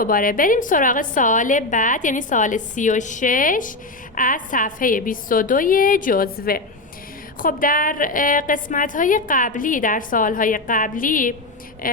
دوباره بریم سراغ سوال بعد، یعنی سوال 36 از صفحه 22 جزوه. خب در قسمت‌های قبلی، در سوال‌های قبلی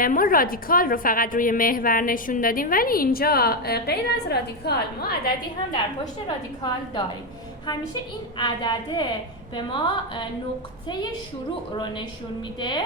ما رادیکال رو فقط روی محور نشون دادیم، ولی اینجا غیر از رادیکال ما عددی هم در پشت رادیکال داریم. همیشه این عدده به ما نقطه شروع رو نشون میده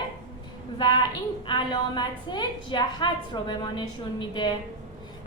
و این علامت جهت رو به ما نشون میده.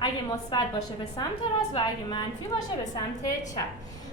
اگه مثبت باشه به سمت راست و اگه منفی باشه به سمت چپ.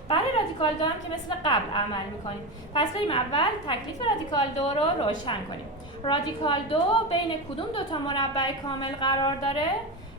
برای رادیکال 2 هم که مثل قبل عمل میکنیم. پس بریم اول تکلیف رادیکال 2 رو روشن کنیم. رادیکال 2 بین کدوم دوتا مربع کامل قرار داره؟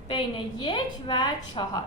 بین 1 و 4.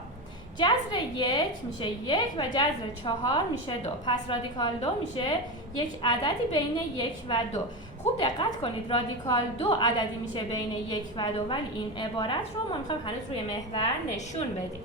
جذر 1 میشه 1 و جذر 4 میشه 2. پس رادیکال 2 میشه یک عددی بین 1 و 2. خوب دقت کنید، رادیکال 2 عددی میشه بین 1 و 2، ولی این عبارت رو ما میخوایم هنوز روی محور نشون بدیم.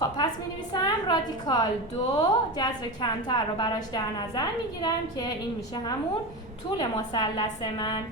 خب پس می نویسم رادیکال 2 جذر کمتر رو براش در نظر میگیرم که این میشه همون طول مثلث من.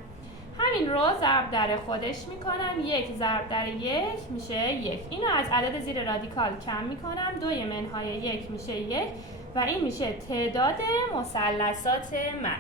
همین رو ضرب در خودش میکنم. 1 ضرب در 1 میشه 1. اینو از عدد زیر رادیکال کم میکنم. 2 منهای 1 میشه 1 و این میشه تعداد مثلثات من.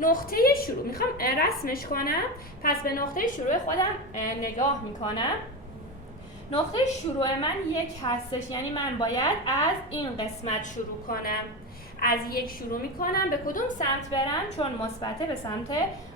نقطه شروع میخوام رسمش کنم، پس به نقطه شروع خودم نگاه میکنم. نقطه شروع من 1 هستش، یعنی من باید از این قسمت شروع کنم. از 1 شروع میکنم. به کدوم سمت برم؟ چون مثبته به سمت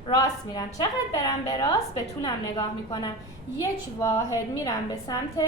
راست میرم. چقدر برم به راست؟ به طولم نگاه میکنم. 1 واحد میرم به سمت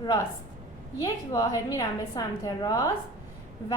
راست. 1 واحد میرم به سمت راست و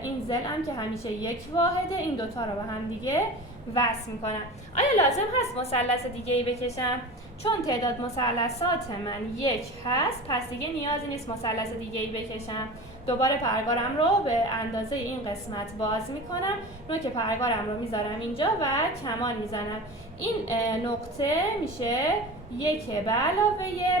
این ضلعم که همیشه 1 واحده، این دوتا رو به هم دیگه وصل میکنم. آیا لازم هست مثلث دیگه ای بکشم؟ چون تعداد مثلثات من 1 هست، پس دیگه نیازی نیست مثلث دیگه ای بکشم. دوباره پرگارم رو به اندازه این قسمت باز میکنم. نوک پرگارم رو میذارم اینجا و کمان میزنم. این نقطه میشه 1 به علاوه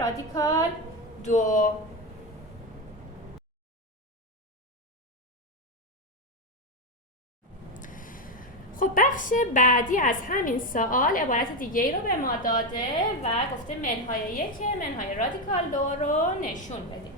رادیکال 2. خب بخش بعدی از همین سوال عبارت دیگه ای رو به ما داده و گفته منهای 1 منهای رادیکال 2 رو نشون بدیم.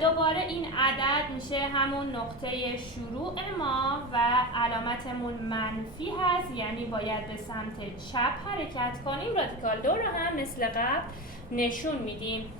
دوباره این عدد میشه همون نقطه شروع ما و علامتمون منفی هست، یعنی باید به سمت چپ حرکت کنیم. رادیکال 2 رو هم مثل قبل نشون میدیم.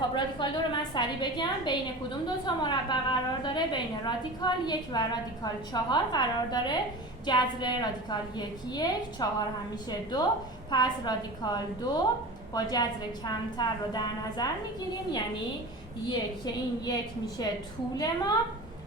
خب رادیکال 2 رو من سریع بگم. بین کدوم دو تا مربع قرار داره؟ بین رادیکال 1 و رادیکال 4 قرار داره. جذر رادیکال 1 4 هم میشه 2. پس رادیکال 2 با جذر کمتر رو در نظر میگیریم، یعنی 1 که این 1 میشه طول ما.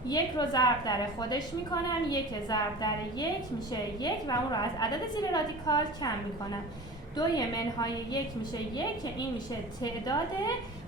1 رو ضرب در خودش میکنم. 1 ضرب در 1 میشه 1 و اون رو از عدد زیر رادیکال کم میکنم. 2 منهای 1 میشه 1 که این میشه تعداد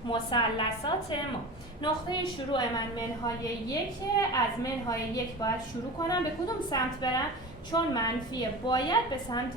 مثلثات ما. نقطه شروع من منهای 1. از منهای 1 باید شروع کنم. به کدوم سمت برم؟ چون منفیه باید به سمت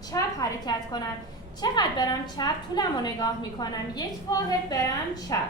چپ حرکت کنم. چقدر برم چپ؟ طولم رو نگاه میکنم. 1 واحد برم چپ.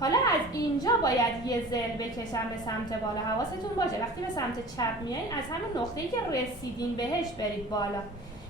حالا از اینجا باید یه ضلع بکشم به سمت بالا. حواستون باشه وقتی به سمت چپ میایین از همون نقطه‌ای که رسیدین بهش برید بالا.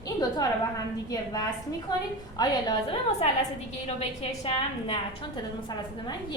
این دوتا رو با هم دیگه وصل میکنید. آیا لازمه مثلث دیگه ای رو بکشم؟ نه، چون تعداد مثلثات من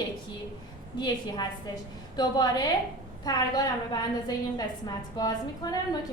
یکی هستش. دوباره پرگارم رو به اندازه این قسمت باز میکنم. نوک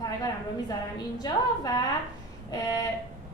پرگارم رو میذارم اینجا و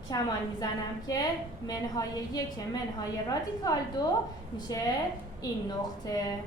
کمان میزنم که منهای 1 منهای رادیکال 2 میشه این نقطه.